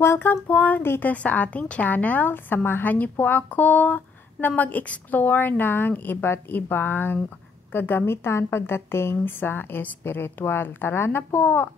Welcome po dito sa ating channel. Samahan niyo po ako na mag-explore ng iba't ibang kagamitan pagdating sa espiritual. Tara na po!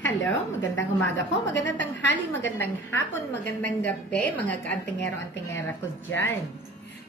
Hello, magandang umaga po, magandang tanghali, magandang hapon, magandang gabi, mga ka-antingero-antingera ko dyan.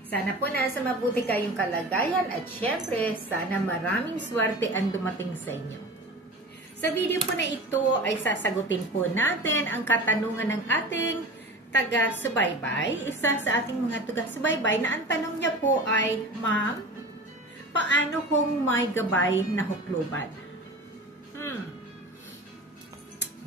Sana po nasa mabuti kayong kalagayan at syempre, sana maraming swerte ang dumating sa inyo. Sa video po na ito ay sasagutin po natin ang katanungan ng ating taga-subaybay. Isa sa ating mga taga-subaybay na ang tanong niya po ay, Ma'am, paano kung may gabay na hukluban?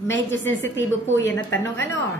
Medyo sensitibo po yan na tanong, ano?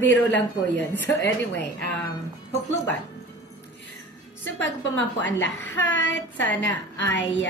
Biro lang po yan. So anyway, hukluban. So, bago pa man po ang lahat, sana ay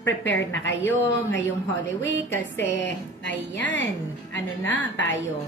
prepared na kayo ngayong Holy Week kasi, ayan, ano na tayo,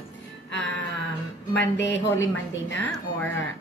Monday, Holy Monday na, or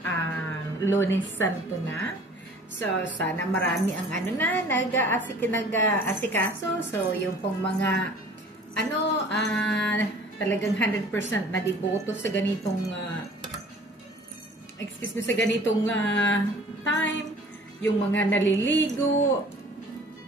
Lunes Santo na. So, sana marami ang ano na, nag-aasikaso. So, yung pong mga, talagang 100% na deboto sa ganitong sa ganitong time, yung mga naliligo,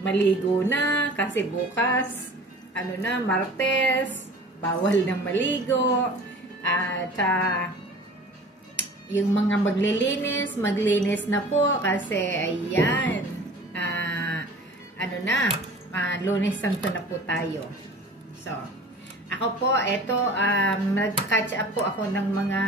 maligo na kasi bukas, Martes, bawal na maligo, at yung mga maglinis na po kasi ayan, Lunes Santo na po tayo. So, ako po, nag-catch up po ako ng mga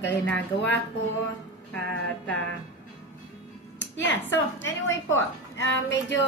ginagawa ko at so anyway po, medyo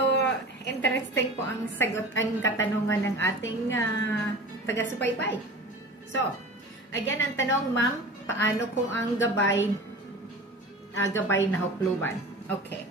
interesting po ang katanungan ng ating taga-subaybay. So again, ang tanong, Ma'am, paano kung ang gabay na hukluban? Okay,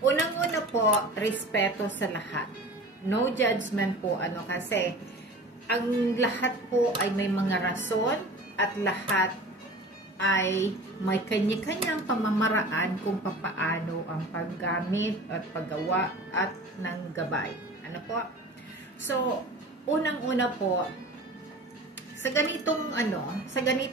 unang-una po, respeto sa lahat, no judgment po, kasi ang lahat po ay may mga rason at lahat ay may kanya-kanyang pamamaraan kung papaano ang paggamit at paggawa at ng gabay. Ano po? So, unang-una po, sa ganitong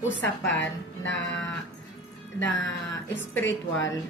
usapan na spiritual,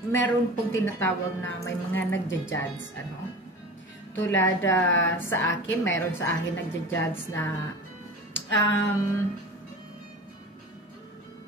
meron pong tinatawag na may mga nagja-judge, tulad sa akin, meron sa akin nagja-judge na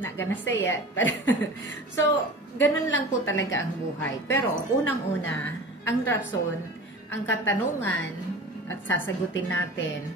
not gonna say it. So, ganun lang po talaga ang buhay. Pero, unang-una, ang rason, ang katanungan, at sasagutin natin,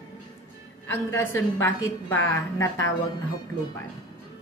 ang rason bakit ba natawag na hukluban?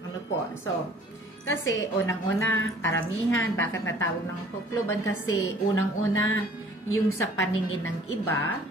Ano po? So, kasi unang-una, karamihan, bakit natawag ng hukluban? Kasi unang-una, yung sa paningin ng iba,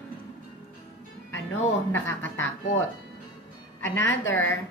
nakakatakot. Another,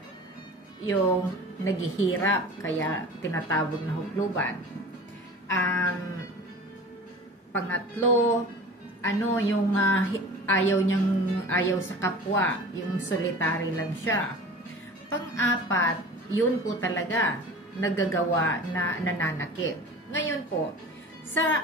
yung naghihirap, kaya tinatawag na hukluban. Pangatlo, yung ayaw sa kapwa, yung solitary lang siya. Pang-apat, yun po talaga, naggagawa na nananakit. Ngayon po, sa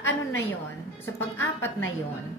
sa pang-apat na yon,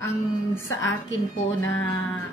ang sa akin po na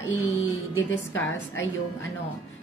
i-discuss ay yung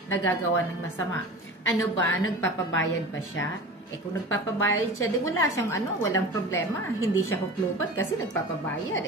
nagagawa ng masama. Nagpapabayad ba siya? Kung nagpapabayad siya, di wala siyang walang problema. Hindi siya hukluban kasi nagpapabayad.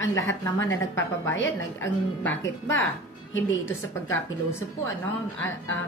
Ang lahat naman na nagpapabayad, bakit ba? Hindi ito sa pagkapiloso po,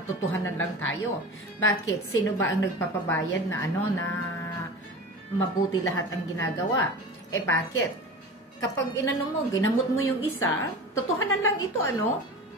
tutuhanan lang tayo. Bakit? Sino ba ang nagpapabayad na na mabuti lahat ang ginagawa? Bakit? Kapag ginamot mo yung isa, totohanan lang ito,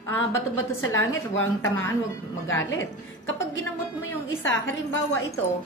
bato-bato sa langit, huwag tamaan, huwag magalit. Kapag ginamot mo yung isa, halimbawa ito,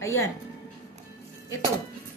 ayan, ito,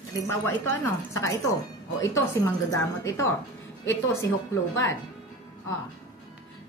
halimbawa ito, saka ito, ito, si manggagamot ito si hukluban,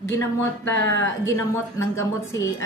ginamot ng gamot si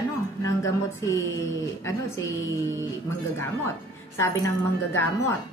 manggagamot. Sabi ng manggagamot,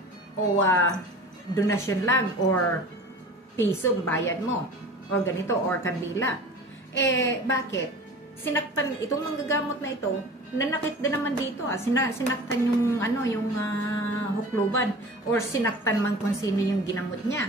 donasyon lang or piso bayad mo or ganito or kandila. Bakit? sinaktan itong manggagamot na ito, nanakit din naman dito sinaktan yung ano yung hukluban or sinaktan man kung sino yung ginamot niya.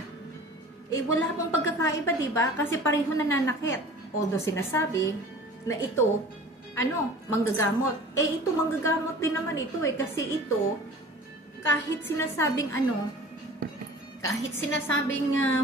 Wala pong pagkakaiba, di ba? Kasi pareho nananakit. Although sinasabi na ito manggagamot. Ito manggagamot din naman ito kasi ito kahit sinasabing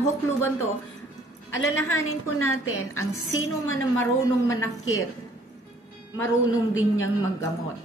hukluban to, alalahanin po natin, ang sino man na marunong manakit, marunong din niyang maggamot.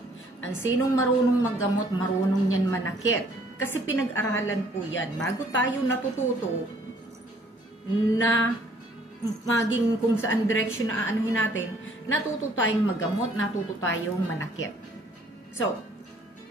Ang sinong marunong maggamot, marunong niyan manakit. Kasi pinag-aralan po yan. Bago tayo natututo na maging kung saan direksyon na aanuhin natin, natuto tayong maggamot, natuto tayong manakit. So,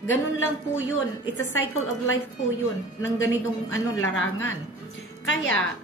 ganun lang po yun. It's a cycle of life po yun, ng ganitong larangan. Kaya,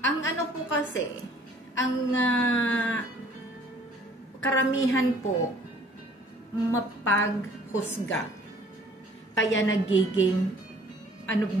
ang po kasi, ang karamihan po, mapaghusga. Kaya nagiging,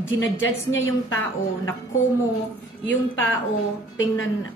ginajudge niya yung tao, nakumo, yung tao, tingnan,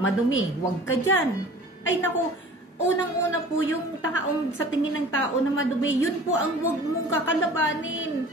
madumi, wag ka dyan. Ay naku, unang-una po yung taong, sa tingin ng tao na madumi, yun po ang wag mong kakalabanin.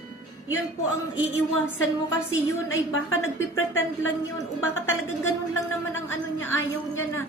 Yun po ang iiwasan mo kasi yun ay baka nagpipretend lang yun o baka talagang ganun lang naman ang niya, ayaw niya na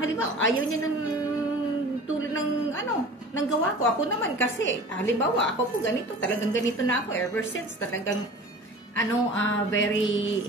halimbawa, ayaw niya ng tulad ng ng gawa ko. Ako naman kasi, halimbawa, ako po ganito, talagang ganito na ako ever since, talagang very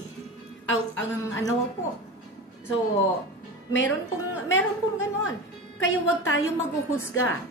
out ang po. So, meron pong ganon. Kaya wag tayo maghuhusga.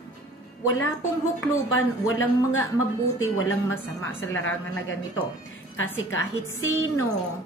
Wala pong hukluban, walang mga mabuti, walang masama sa larangan na ganito. Kasi kahit sino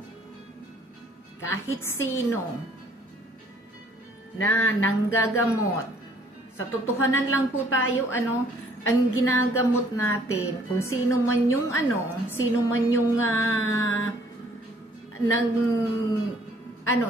na nanggagamot, sa totohanan lang po tayo, ang ginagamot natin, kung sino man yung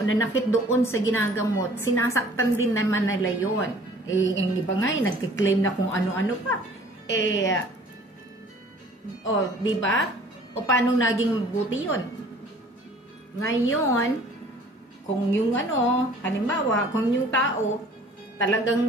nanakit doon sa ginagamot, sinasaktan din naman nila yun. Yung iba nga nagkiklaim na kung ano-ano pa. Di ba? O paano naging mabuti yun? Ngayon, kung yung halimbawa, kung yung tao talagang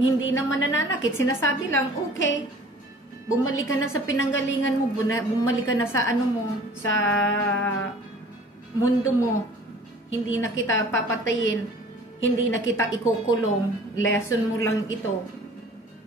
hindi naman nananakit, sinasabi lang, okay, bumalik ka na sa pinanggalingan mo, bumalik ka na sa sa mundo mo, hindi na kita papatayin, hindi na kita ikukulong, lesson mo lang ito.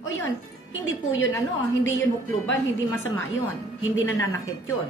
O yun, hindi po yun hindi yun hukluban, hindi masama yun, hindi nananakit yun.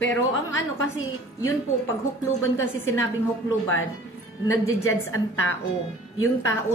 Pero ang kasi, yun po, pag hukluban kasi sinabing hukluban, nagja-judge ang tao. Yung tao,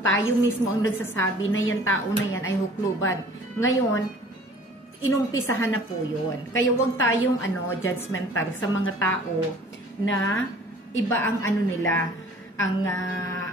tayo mismo ang nagsasabi na yan tao na yan ay hukluban. Ngayon, inumpisahan na po yun. Kaya huwag tayong judgmental sa mga tao na iba ang nila, ang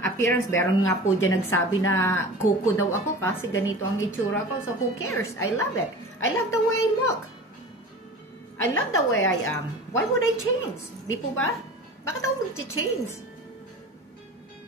appearance. Meron nga po dyan nagsabi na kuko daw ako kasi ganito ang itsura ko. So who cares? I love it. I love the way I look. I love the way I am. Why would I change? Di po ba? Bakit ako mag-change?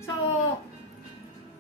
So,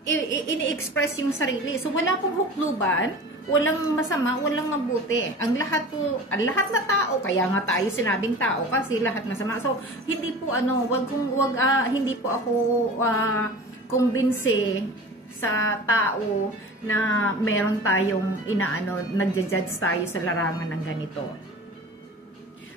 ini-express yung sarili. So, wala pong hukluban, walang masama, walang mabuti. Ang lahat na tao, kaya nga tayo sinabing tao kasi lahat masama. So, hindi po hindi po ako kumbinsi sa tao na meron tayong nagja-judge tayo sa larangan ng ganito.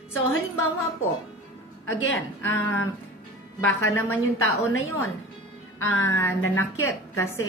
So, halimbawa po, again, baka naman yung tao na yun nanakit kasi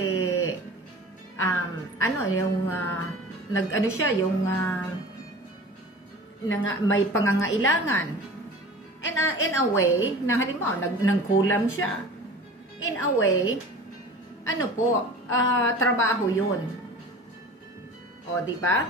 may pangangailangan. And in a way, na halimbawa, nagkulam siya. In a way, trabaho yun. O, di ba?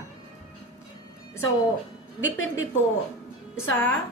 So, depende po sa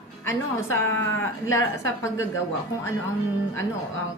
paggagawa kung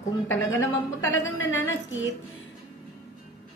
kung talagang nananakit,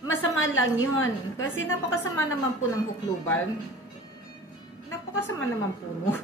masama lang yun kasi napakasama naman po ng hukluban, napakasama naman po mo.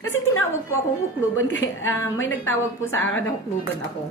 Kasi tinawag po ako hukluban, kaya may nagtawag po sa akin na hukluban ako,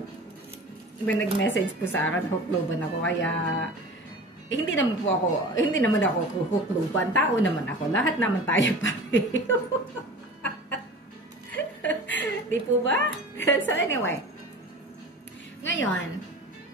may nag-message po sa akin na hukluban ako, kaya hindi naman ako hukluban, tao naman ako. Lahat naman tayo pareho. Di po ba? So anyway, ngayon,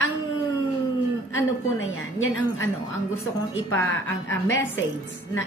ang ano po na yan ang gusto kong ang message na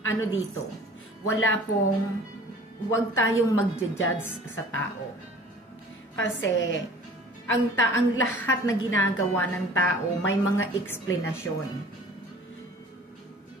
ano dito, wag tayong magja-judge sa tao. Kasi, ang lahat na ginagawa ng tao, may mga explanation.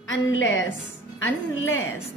Unless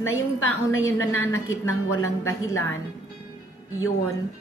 na yung tao na yun nananakit ng walang dahilan, yun,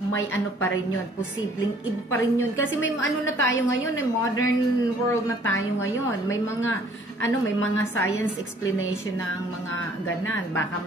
may ano pa rin yun, posibleng iba pa rin yun. Kasi may ano na tayo ngayon, modern world na tayo ngayon. May mga science explanation ng mga ganan. Baka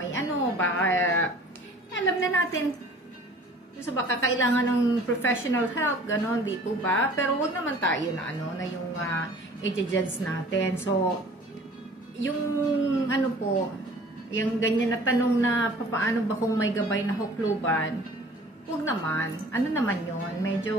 alam na natin. So baka kailangan ng professional help, ganon, di po ba? Pero wag naman tayo na na yung i-judge natin. So, yung yung ganyan na tanong na paano ba kung may gabay na hukluban, huwag naman. Ano naman yun? Medyo,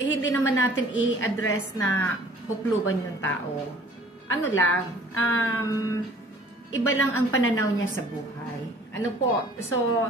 hindi naman natin i-address na hukluban yung tao. Ano lang, iba lang ang pananaw niya sa buhay. Ano po? So,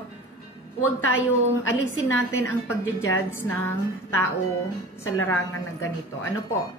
huwag tayong alisin natin ang pagja-judge ng tao sa larangan ng ganito. Ano po?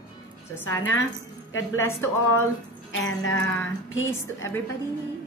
So, sana, God bless to all, and peace to everybody.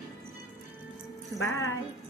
Bye!